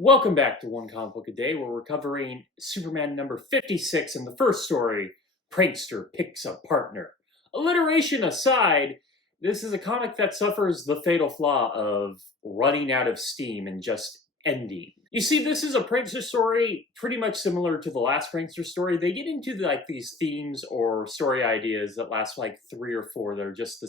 Welcome back to One Comic Book a Day, where we're covering Superman number 56 in the first story, Prankster Picks a Partner. Alliteration aside, this is a comic that suffers the fatal flaw of running out of steam and just ending. You see, this is a prankster story pretty much similar to the last prankster story. They get into these themes or story ideas that last like 3 or 4 that are just the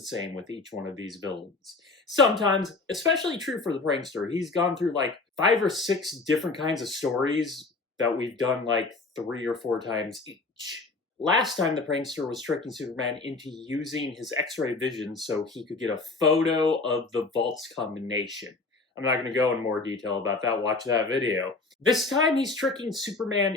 same with each one of these villains. Sometimes, especially true for the prankster, he's gone through like 5 or 6 different kinds of stories that we've done like 3 or 4 times each. Last time the prankster was tricking Superman into using his X-ray vision so he could get a photo of the vault's combination. I'm not going to go in more detail about that, watch that video. This time he's tricking Superman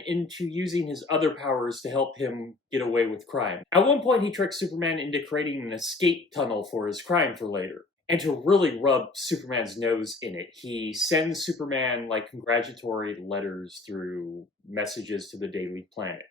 into using his other powers to help him get away with crime. At one point he tricks Superman into creating an escape tunnel for his crime for later. And to really rub Superman's nose in it, he sends Superman like congratulatory letters through messages to the Daily Planet.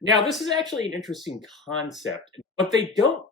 Now, this is actually an interesting concept, but they don't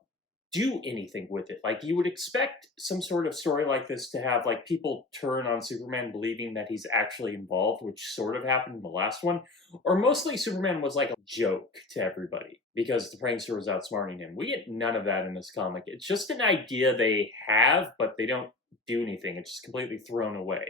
do anything with it. Like, you would expect some sort of story like this to have, like, people turn on Superman believing that he's actually involved, which sort of happened in the last one. Or mostly Superman was like a joke to everybody because the prankster was outsmarting him. We get none of that in this comic. It's just an idea they have, but they don't do anything. It's just completely thrown away.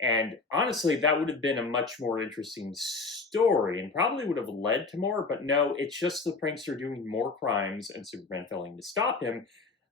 And honestly, that would have been a much more interesting story and probably would have led to more, but no, it's just the prankster doing more crimes and Superman failing to stop him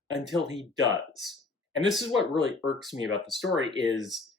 until he does. And this is what really irks me about the story is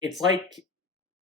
it's like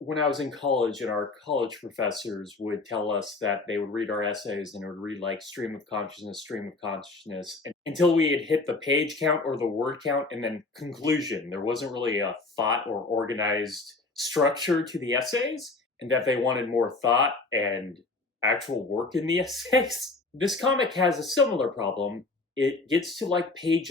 when I was in college and our college professors would tell us that they would read our essays and it would read like stream of consciousness, and until we had hit the page count or the word count and then conclusion. There wasn't really a thought or organized structure to the essays, and that they wanted more thought and actual work in the essays. This comic has a similar problem. It gets to like page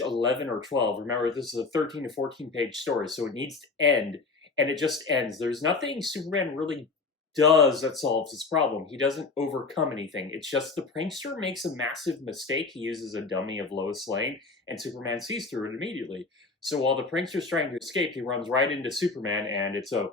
11 or 12. Remember, this is a 13 to 14 page story, so it needs to end. And it just ends. There's nothing Superman really does that solves his problem. He doesn't overcome anything. It's just the prankster makes a massive mistake. He uses a dummy of Lois Lane, and Superman sees through it immediately. So while the prankster's trying to escape, he runs right into Superman, and it's over.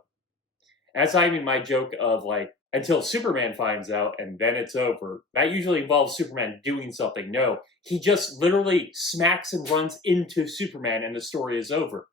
That's not even my joke of like, until Superman finds out, and then it's over. That usually involves Superman doing something. No, he just literally smacks and runs into Superman, and the story is over.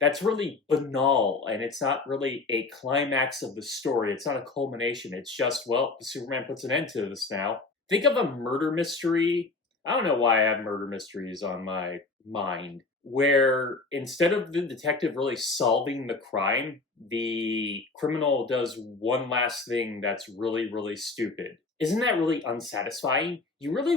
That's really banal, and it's not really a climax of the story. It's not a culmination. It's just, well, Superman puts an end to this now. Think of a murder mystery. I don't know why I have murder mysteries on my mind, where instead of the detective really solving the crime, the criminal does one last thing that's really, really stupid. Isn't that really unsatisfying? You really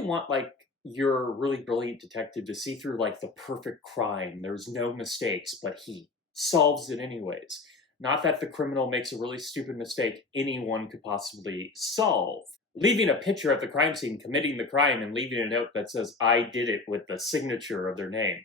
want, like, your really brilliant detective to see through like the perfect crime. There's no mistakes, but he solves it anyways. Not that the criminal makes a really stupid mistake anyone could possibly solve. Leaving a picture at the crime scene, committing the crime, and leaving a note that says, "I did it," with the signature of their name.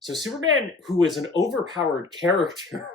So Superman, who is an overpowered character,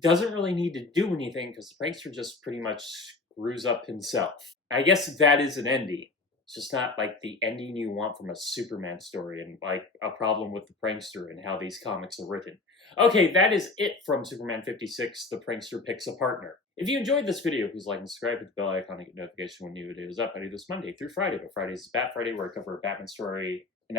doesn't really need to do anything because the prankster just pretty much screws up himself. I guess that is an ending. It's just not like the ending you want from a Superman story, and like a problem with the prankster and how these comics are written. Okay, that is it from Superman 56, The Prankster Picks a Partner. If you enjoyed this video, please like and subscribe, hit the bell icon to get notification when new video is up. I do this Monday through Friday, but Fridays is Bat Friday, where I cover a Batman story in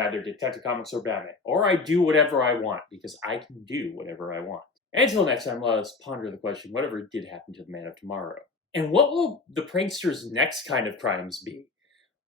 either Detective Comics or Batman. Or I do whatever I want, because I can do whatever I want. Until next time, let us ponder the question, whatever did happen to the Man of Tomorrow? And what will the prankster's next kind of crimes be?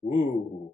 Ooh,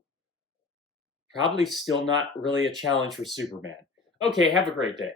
probably still not really a challenge for Superman. Okay, have a great day.